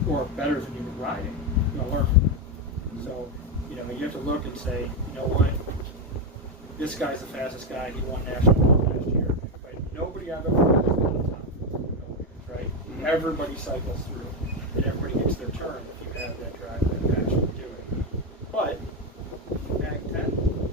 or better than you in riding? You want to learn from them. So, you know, you have to look and say, you know what, this guy's the fastest guy, he won national last year. But nobody I've ever met has been on top. Nobody, right? Everybody cycles through, and everybody gets their turn if you have that drive and that passion to do it. But, back 10,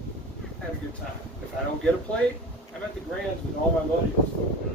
have a good time. If I don't get a plate, I'm at the Grands with all my buddies,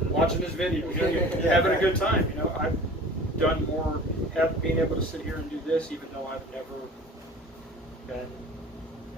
watching this video, you know, having a good time. You know, I've done more, being able to sit here and do this, even though I've never been,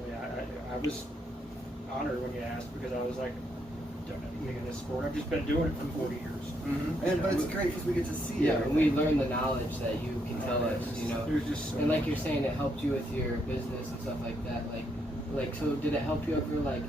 I mean, I was honored when you asked, because I was like, I've done anything in this sport. I've just been doing it for 40 years. But it's great because we get to see it. Yeah, and we learn the knowledge that you can tell us, you know. There's just so and like much. you're saying, it helped you with your business and stuff like that. Like, so did it help you ever, like,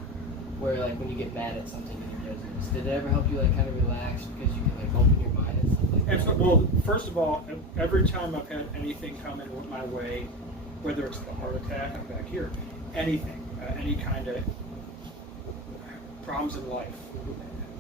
where, like, when you get mad at something in your business, did it ever help you, like, kind of relax because you can, like, open your mind and stuff like that? So, well, first of all, every time I've had anything come in my way, whether it's the heart attack, I'm back here, anything, any kind of problems in life,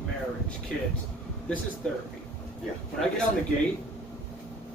marriage, kids, this is therapy. Yeah. When I get out the gate,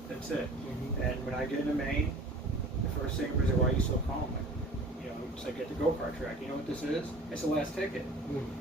that's it. And when I get into Maine, the first thing everybody's like, why are you so calm? Like, you know, it's like at the go-kart track. You know what this is? It's the last ticket.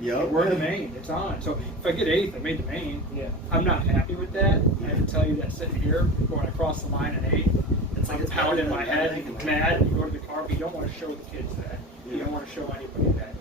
Yep. We're in the Maine. It's on. So if I get 8th, I made the Maine. Yeah. I'm not happy with that. I have to tell you that sitting here, going across the line at 8th, It's like I'm it's pounding better my than head, thinking. mad. You go to the car, but you don't want to show the kids that. You don't want to show anybody that.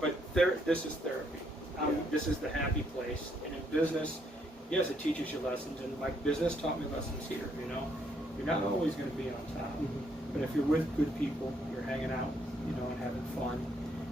But this is therapy. This is the happy place. And in business, yes, it teaches you lessons. And my business taught me lessons here. You know, you're not always going to be on top, but if you're with good people, you're hanging out, you know, and having fun,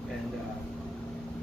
and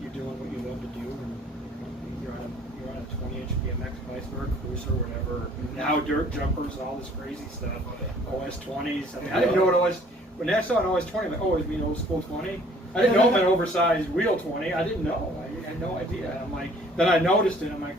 you're doing what you love to do, and you're on a 20-inch BMX bike or a cruiser or whatever. Now dirt jumpers and all this crazy stuff. OS 20s. I mean, I didn't know what it was. When I saw an OS 20, I'm like, oh, it mean old school 20? I didn't know it meant oversized wheel 20. I didn't know. I had no idea. And I'm like, then I noticed it. I'm like,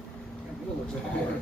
that wheel looks taller.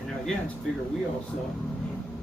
And yeah, it's a bigger wheel. So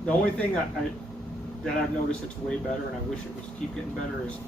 the only thing that I've noticed that's way better, and I wish it would keep getting better, is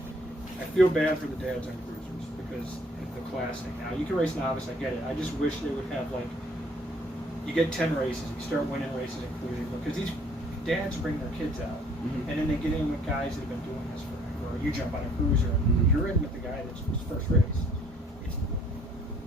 I feel bad for the dads on cruisers because of the classic. Now, you can race novice, I get it. I just wish they would have, like, you get 10 races, you start winning races in cruising, because these dads bring their kids out, and then they get in with guys that have been doing this forever. Or you jump on a cruiser, and you're in with the guy that's his first race.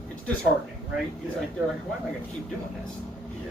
It's disheartening, right? It's like, they're like, why am I going to keep doing this? Yeah.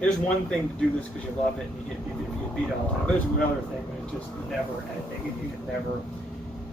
There's one thing to do this because you love it and you get beat all the time. But there's another thing when it's just never ending and you can never.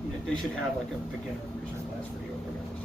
You know, they should have like a beginner cruiser class for you.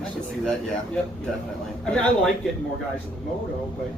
I can see that. Yeah. Yep. Definitely. I mean, I like getting more guys in the moto, but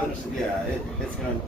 honestly, yeah, it's gonna.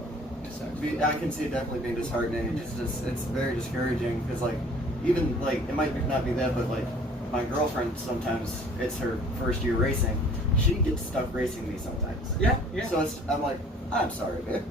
I can see it definitely being disheartening. It's very discouraging because like even like it might not be that, but like my girlfriend sometimes it's her first year racing. She gets stuck racing me sometimes. Yeah. So I'm like, I'm sorry, babe.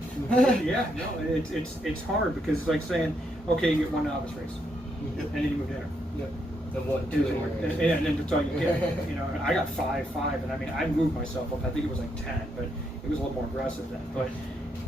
Yeah, no, it's hard because it's like saying, okay, you get one novice race. and then you move to inner. Yep. The 1, 2, And then that's all you get. You know, and I got 5, and I mean, I moved myself up. I think it was like 10, but it was a little more aggressive then. But,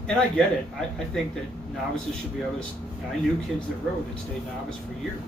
and I get it. I think that novices should be able to. I knew kids that rode that stayed novice for years,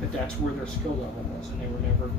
but that's where their skill level was, and they were never.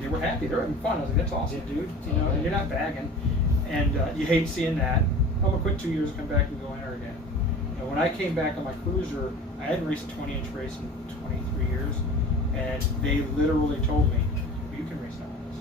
They were happy. They were having fun. I was like, that's awesome, dude. You know, and you're not bagging, and you hate seeing that. I'm gonna quit 2 years, come back and go inner again. And when I came back on my cruiser, I hadn't raced a 20-inch race in 23 years. And they literally told me, you can race novice.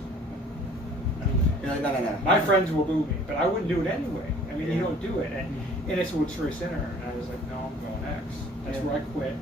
You're like, no. My friends will boo me, but I wouldn't do it anyway. I mean, you don't do it. And it's what's race inner. And I was like, no, I'm going X. That's where I quit.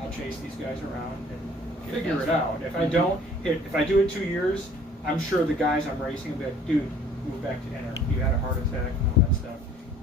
I'll chase these guys around and figure it out. If I don't, if I do it 2 years, I'm sure the guys I'm racing will be like, dude, move back to inner. You had a heart attack and all that stuff.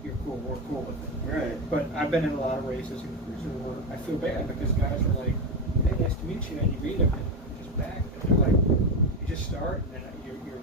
You're cool. We're cool with it. Right. But I've been in a lot of races in cruiser where I feel bad because guys are like, hey, nice to meet you, and you meet them, and just back, and they're like, you just start, and then you're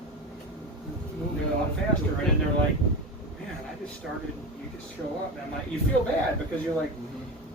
moving a lot faster, and then they're like, man, I just started, and you just show up, and I'm like, you feel bad, because you're like,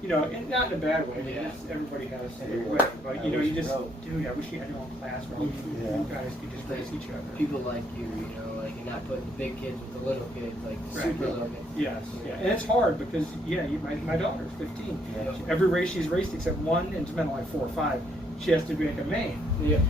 you know, and not in a bad way, because everybody has their way, but, you know, you just, dude, I wish you had your own class where you guys could just race each other. People like you know, like you're not putting the big kids with the little kids, like super little kids. Yes, and it's hard because my daughter's 15. Yeah. Every race she's raced except one, and it's been like 4 or 5. She has to make a main. Yeah.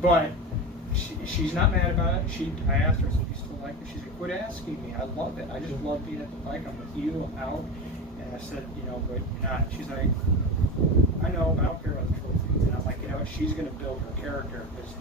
But she's not mad about it. I asked her, I said, "Do you still like it?" She said, "Quit asking me. I love it. I just love being at the bike. I'm with you. I'm out." And I said, "You know, but you're not." She's like, "I know, but I don't care about the trophies." And I'm like, you know, she's going to build her character because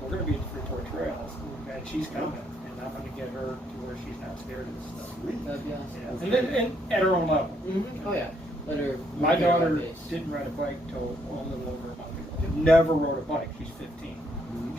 we're going to be at the Freeport Trails, and she's coming. I'm going to get her to where she's not scared of this stuff. That'd be awesome. And then at her own level. Mm-hmm. Oh yeah. Let her. My daughter didn't ride a bike till a little over a month ago. Never rode a bike. She's 15.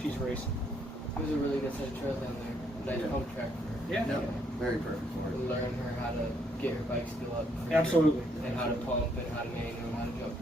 She's racing. There's a really good set of trails down there. Nice pump track for her. Yeah. Very perfect for her. Learn her how to get her bike skill up. Absolutely. And how to pump and how to manual and how to jump.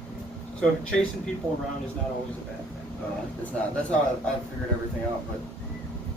So chasing people around is not always a bad thing. It's not. That's how I've figured everything out. But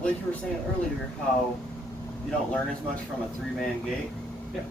like you were saying earlier, how you don't learn as much from a 3-man gate. Yeah.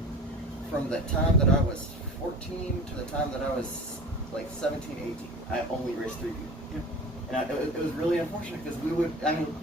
From the time that I was 14 to the time that I was like 17, 18, I only raced 3 people. Yeah. And it was really unfortunate because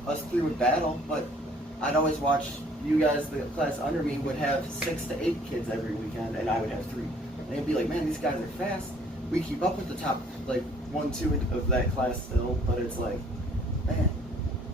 us 3 would battle, but I'd always watch you guys, the class under me, would have 6 to 8 kids every weekend, and I would have 3. And they'd be like, man, these guys are fast. We keep up with the top, like, 1, 2 of that class still, but it's like, man,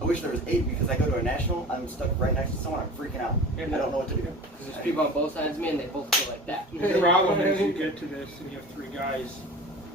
I wish there was 8 because I go to a national, I'm stuck right next to someone, I'm freaking out. I don't know what to do. Because there's people on both sides of me and they both feel like that. The problem is you get to this and you have 3 guys,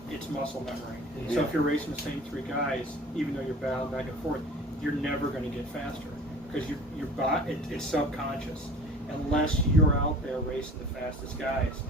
it's muscle memory. Yeah. So if you're racing the same 3 guys, even though you're battling back and forth, you're never going to get faster because your body, it's subconscious. Unless you're out there racing the fastest guys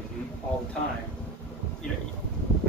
all the time, you know,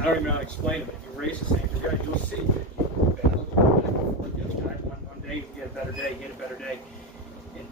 I don't even know how to explain it, but if you race the same 3 guys, you'll see that you battle back and forth. This guy one day, you get a better day, you get a better day. And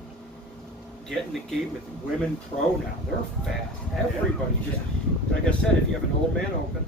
get in the gate with women pro now, they're fast. Everybody just, like I said, if you have an old man open,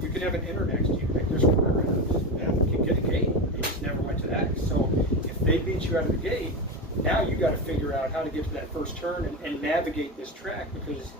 you could have an inner next to you. Like there's career inners that can get a gate. They just never went to that. So if they beat you out of the gate, now you got to figure out how to get to that first turn and navigate this track because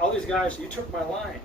all these guys, you took my line.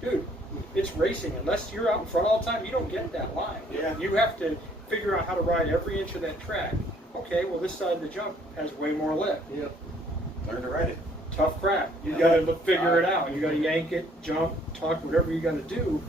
Dude, it's racing. Unless you're out in front all the time, you don't get that line. Yeah. You have to figure out how to ride every inch of that track. Okay, well this side of the jump has way more lip. Yep. Learn to ride it. Tough crap. You got to figure it out. You got to yank it, jump, tuck, whatever you got to do.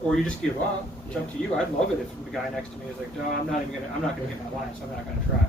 Or you just give up. It's up to you. I'd love it if the guy next to me is like, no, I'm not going to get my line, so I'm not going to try.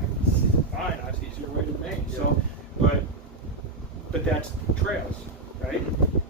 Fine, that's the easier way to me. So, but that's trails, right? You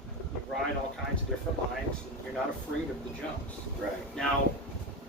ride all kinds of different lines, and you're not afraid of the jumps. Right. Now,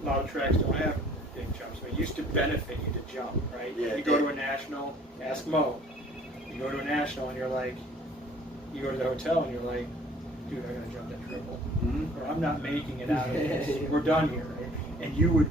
a lot of tracks don't have big jumps. I mean, it used to benefit you to jump, right? Yeah, you go to a national, ask Mo. You go to a national, and you're like, you go to the hotel, and you're like, dude, I got to jump that triple. Or I'm not making it out of this. We're done here. And you would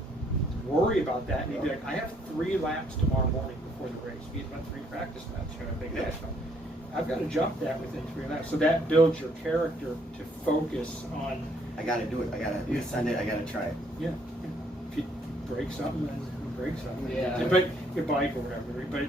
worry about that, and you'd be like, I have 3 laps tomorrow morning before the race. We've got 3 practice laps here at a big national. I've got to jump that within 3 laps. So that builds your character to focus on. I got to do it. I got to send it. I got to try it. Yeah. If you break something, then you break something. Yeah. But your bike or whatever. But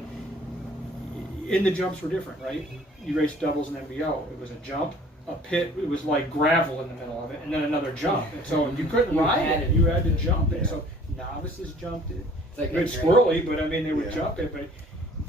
in the jumps were different, right? You raced doubles and MBO. It was a jump, a pit. It was like gravel in the middle of it, and then another jump. And so you couldn't ride it. You had to jump it. So novices jumped it. It's like It's swirly, but I mean they would Yeah. jump it. But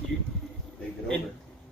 you, They get over.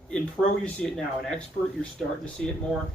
in pro, you see it now. In expert, you're starting to see it more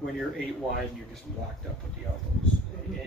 when you're 8 wide and you're just locked up with the elbows.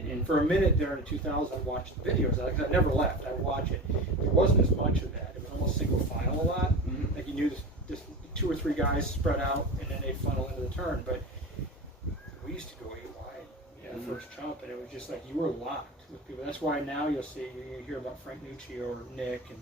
And for a minute there in 2000, I watched the videos. I never left. I would watch it. There wasn't as much of that. It was almost single file a lot. Mhm. Like you knew this 2 or 3 guys spread out and then they funnel into the turn. But we used to go 8 wide, the first jump, and it was just like you were locked with people. That's why now you hear about Frank Nucci or Nick, and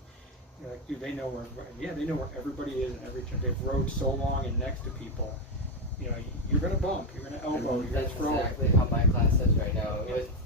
you're like, dude, they know where they know where everybody is and every jump. They've rode so long and next to people. You know, you're gonna bump, you're gonna elbow, you're gonna That's throw. exactly how my class is right now.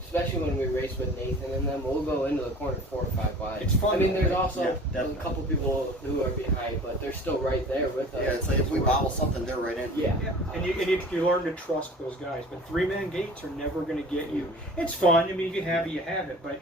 Especially when we race with Nathan and them, we'll go into the corner 4 or 5 wide. It's fun. I mean, there's also Yeah, a definitely. couple people who are behind, but they're still right there with us. Yeah, it's like if we bobble something, they're right in. Yeah. Yeah, and you learn to trust those guys. But 3-man gates are never going to get you. It's fun. I mean, you can have it, but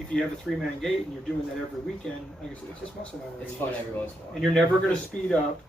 if you have a 3-man gate and you're doing that every weekend, like I said, it's just muscle memory. It's fun every once in a while. And you're never going to speed up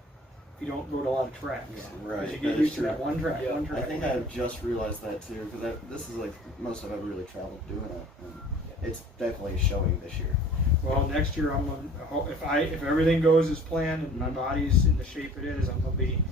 if you don't go to a lot of tracks. Right. Because you That get is used to true. that one track, Yeah. one track. I think I've just realized that too, because this is like most I've ever really traveled doing it. And it's definitely showing this year. Well, next year I'm gonna, if everything goes as planned and my body's in the shape it is, I'm gonna be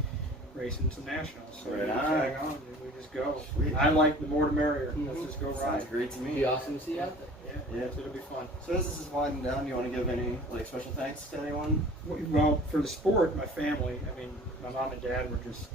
racing some nationals. So Right we on. tag on and we just go. Sweet. I like the more the merrier. Let's just go ride. Sounds great to It'd me. be awesome to see you out there. Yeah, it'll be fun. So as this is winding down, you want to give any like special thanks to anyone? Well, for the sport, my family, I mean, my mom and dad were just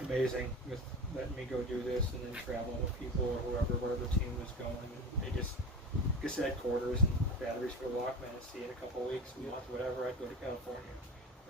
amazing with letting me go do this and then traveling with people or wherever team was going. And they just, like I said, quarters and batteries for the Walkman. I'd see in a couple of weeks, a month, whatever. I'd go to California,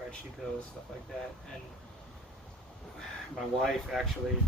ride sheep hills, stuff like that. And my wife actually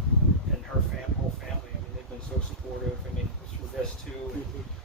and her whole family, I mean, they've been so supportive. I mean, for this too. And,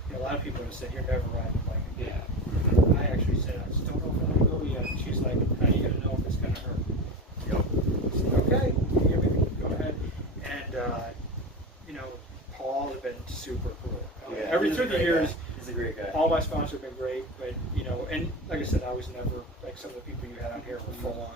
you know, a lot of people have said, you're never riding a bike again. Yeah. I actually said, I just don't know if I'm going to go yet. And she's like, how are you going to know if it's going to hurt? Yep. I said, okay, give me, go ahead. And, you know, Paul has been super cool. He's a Through the great years, guy. He's a great guy. all my sponsors have been great, but, you know, and like I said, I was never, like some of the people you had on here were full on.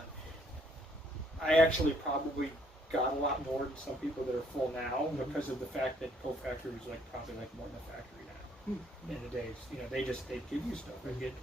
I actually probably got a lot more than some people that are full now because of the fact that co-factory is like probably like more than a factory now. In the days, you know, they give you stuff. I get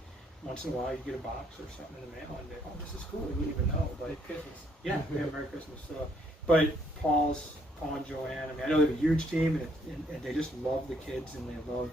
once in a while you get a box or something in the mail and they, oh, this is cool. You wouldn't even know, but Christmas. yeah, Merry Christmas. So, but Paul and Joanne, I mean, I know they have a huge team and they just love the kids and they love.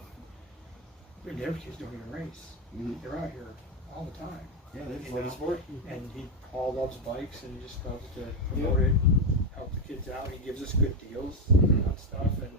I mean, their kids don't even race. Mhm. They're out here all the time. Yeah, they You love know, the sport. And Paul loves bikes and he just loves to promote it, and help the kids out. He gives us good deals on stuff. And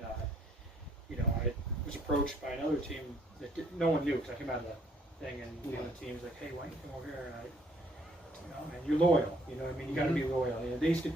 you know, I was approached by another team that no one knew because I came out of the thing, and one of the teams like, hey, why don't you come over here? And I, you know, man, you're loyal. You know what I mean? You got to be loyal. You know, they used to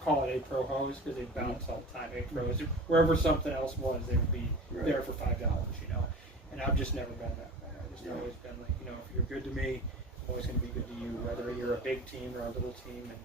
call it a pro hose because they bounce all the time. A pros, wherever something else was, they would be there for $5. You know, and I've just never been that way. I've just always been like, you know, if you're good to me, I'm always going to be good to you, whether you're a big team or a little team. And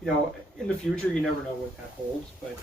you know, in the future, you never know what that holds, but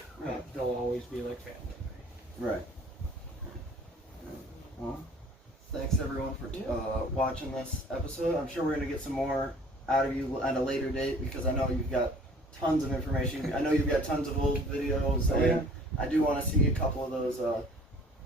they'll always be like family. Right. Well, thanks everyone for watching this episode. I'm sure we're going to get some more out of you at a later date because I know you've got tons of information. I know you've got tons of old videos, and I do want to see a couple of those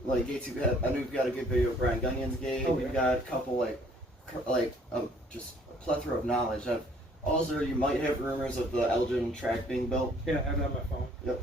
like gates you have. I know you've got a good video of Brian Gunnion's gate. You've got a couple just a plethora of knowledge. Also, you might have rumors of the Elgin track being built. Yeah, I have it on my phone. Yep,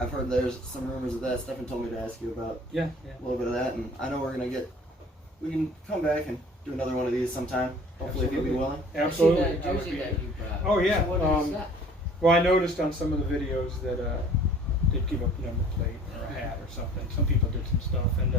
I've heard there's some rumors of that. Stefan told me to ask you about Yeah. a little bit of that, and I know we can come back and do another one of these sometime. Hopefully, if you'll be willing. Absolutely. I see that jersey that you brought. Oh yeah. So what is that? Well, I noticed on some of the videos that they'd give up a number plate or a hat or something. Some people did some stuff, and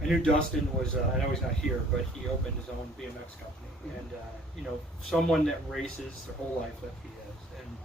I knew Dustin was. I know he's not here, but he opened his own BMX company, and you know, someone that races their whole life like he is, and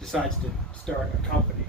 decides to start a company,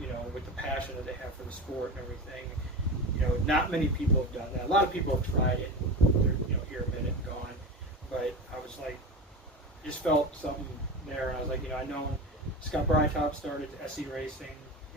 you know, with the passion that they have for the sport and everything. You know, not many people have done that. A lot of people have tried it. They're, you know, here a minute and gone. But I was like, just felt something there, and I was like, you know, I know Scott Breitop started SE Racing,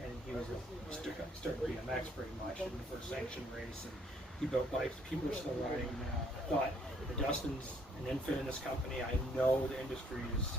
and he was started BMX pretty much in the first sanctioned race, and he built bikes. People are still riding them now. I thought the Dustin's an infant in this company. I know the industry is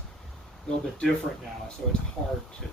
little bit different now, so it's hard to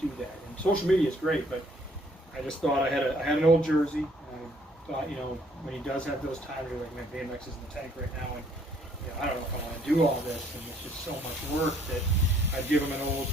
do that. And social media is great, but I just thought I had an old jersey. And I thought, when he does have those times, you're like, man, BMX is in the tank right now, and I don't know if I want to do all this, and it's just so much work that I'd give him an old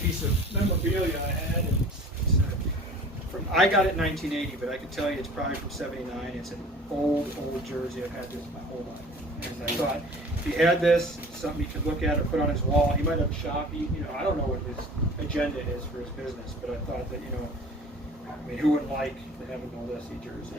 piece of memorabilia I had. And I got it in 1980, but I can tell you it's probably from '79. It's an old jersey. I've had this my whole life, and I thought if he had this, it's something he could look at or put on his wall. He might have a shop. I don't know what his agenda is for his business, but I thought that who wouldn't like to have an old SE jersey?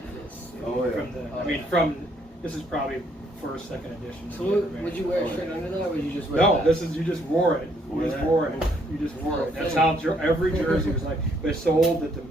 Oh, yeah. From this is probably first, second edition. So would you wear a shirt under that, or would you just wear No, that? you just wore it. You just wore it. You just wore it. That's how every jersey was like. But it's so old that the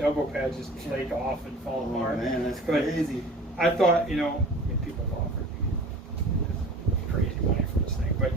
elbow pads just flake off and fall apart. Oh man, that's But crazy. I thought, people have offered me crazy money for this thing, but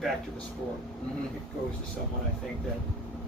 back to the sport. It goes to someone I think that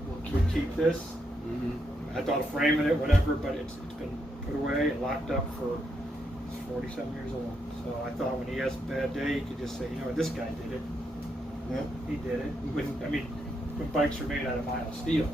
would keep this. I thought of framing it, whatever, but it's been put away and locked up for 40-some years old. So I thought when he has a bad day, he could just say, this guy did it. Yeah. He did it. When bikes are made out of mild steel.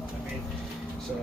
So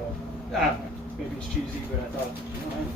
I don't know. Maybe it's cheesy, but I thought,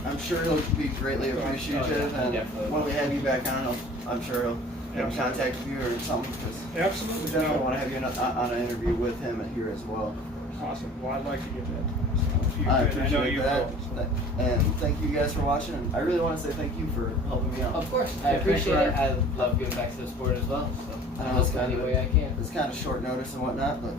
I'm sure he'll be greatly appreciative, and Definitely. when we have you back on, I'm sure he'll maybe contact you or something, because absolutely. we definitely want to have you on an interview with him here as well. Awesome. Well, I'd like to get that. So if you I could, I know appreciate you that, will. and thank you guys for watching. And I really want to say thank you for helping me out. Of course, I Yeah, appreciate it. thanks, I love giving back to the sport as well. So I know it's any way I can. It's kind of short notice and whatnot, but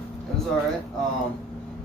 it was all right.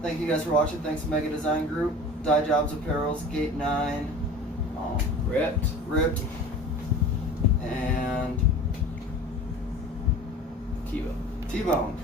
Thank you guys for watching. Thanks to Mega Design Group, Dye Jobs Apparels, Gate 9, Ripped, and T-Bone.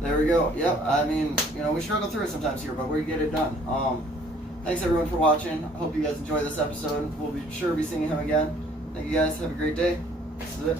There we go. Yep. We struggle through it sometimes here, but we get it done. Thanks everyone for watching. I hope you guys enjoy this episode. We'll be sure to be seeing him again. Thank you guys. Have a great day. This is it.